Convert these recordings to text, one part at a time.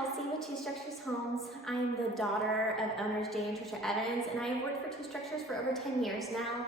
Kelsey with Two Structures Homes. I am the daughter of owners Jay and Trisha Evans, and I have worked for Two Structures for over 10 years now.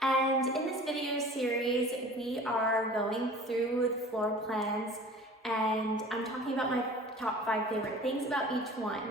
And in this video series, we are going through the floor plans, and I'm talking about my top 5 favorite things about each one.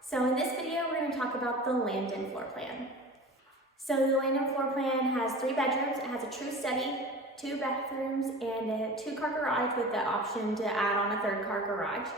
So in this video, we're going to talk about the Landon floor plan. So the Landon floor plan has 3 bedrooms. It has a true study, 2 bathrooms, and a 2-car garage with the option to add on a 3rd-car garage.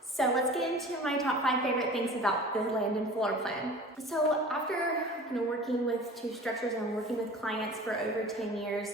So let's get into my top 5 favorite things about the Landon floor plan. So after working with Two Structures and working with clients for over 10 years,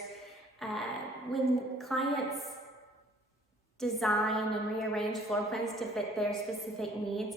when clients design and rearrange floor plans to fit their specific needs,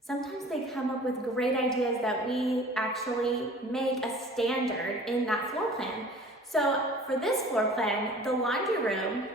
sometimes they come up with great ideas that we actually make a standard in that floor plan. So for this floor plan, the laundry room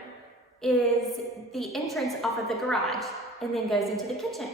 is the entrance off of the garage and then goes into the kitchen.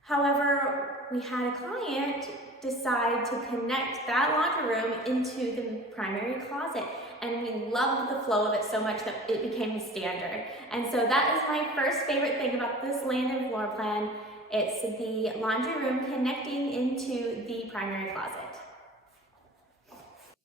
However, we had a client decide to connect that laundry room into the primary closet, and we loved the flow of it so much that it became a standard. And so that is my first favorite thing about this Landon floor plan. It's the laundry room connecting into the primary closet.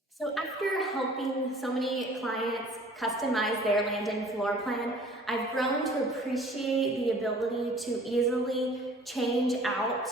So after helping so many clients customize their Landon floor plan, I've grown to appreciate the ability to easily change out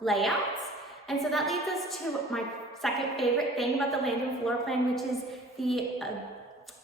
layouts. And so that leads us to my second favorite thing about the Landon floor plan, which is the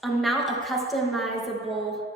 amount of customizable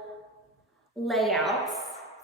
layouts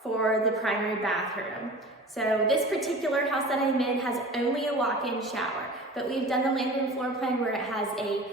for the primary bathroom. So this particular house that I'm in has only a walk-in shower, but we've done the Landon floor plan where it has a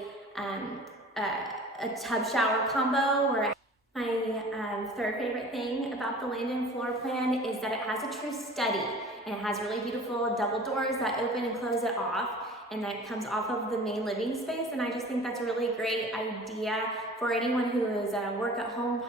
tub shower combo. Where my third favorite thing about the Landon floor plan is that it has a true study, and it has really beautiful double doors that open and close it off, and that comes off of the main living space. And I just think that's a really great idea for anyone who is a work-at-home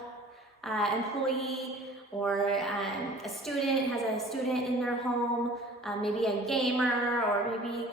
employee, or a student, has a student in their home, maybe a gamer, or maybe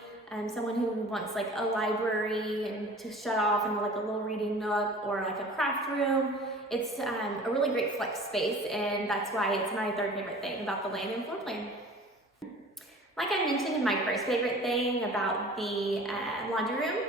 someone who wants like a library and to shut off and like a little reading nook, or like a craft room. It's a really great flex space, and that's why it's my third favorite thing about the Landon floor plan. Like I mentioned in my first favorite thing about the laundry room,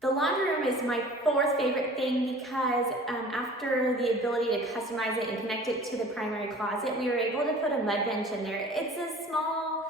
the laundry room is my fourth favorite thing because after the ability to customize it and connect it to the primary closet, we were able to put a mud bench in there. It's a small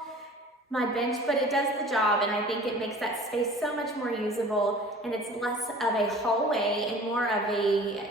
mud bench, but it does the job, and I think it makes that space so much more usable, and it's less of a hallway and more of a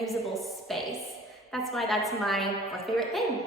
usable space. That's why that's my fourth favorite thing.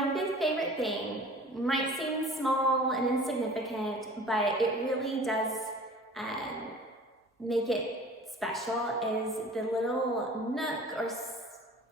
My fifth favorite thing might seem small and insignificant, but it really does make it special, is the little nook or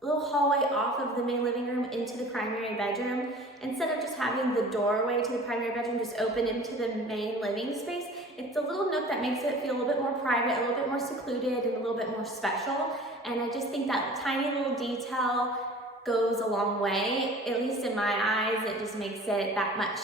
little hallway off of the main living room into the primary bedroom. Instead of just having the doorway to the primary bedroom just open into the main living space, it's a little nook that makes it feel a little bit more private, a little bit more secluded, and a little bit more special. And I just think that tiny little detail goes a long way. At least in my eyes, it just makes it that much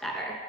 better.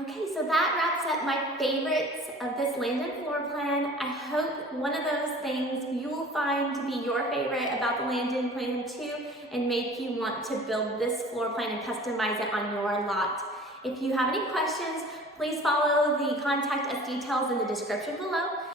Okay, so that wraps up my favorites of this Landon floor plan. I hope one of those things you will find to be your favorite about the Landon plan too, and make you want to build this floor plan and customize it on your lot. If you have any questions, please follow the contact us details in the description below.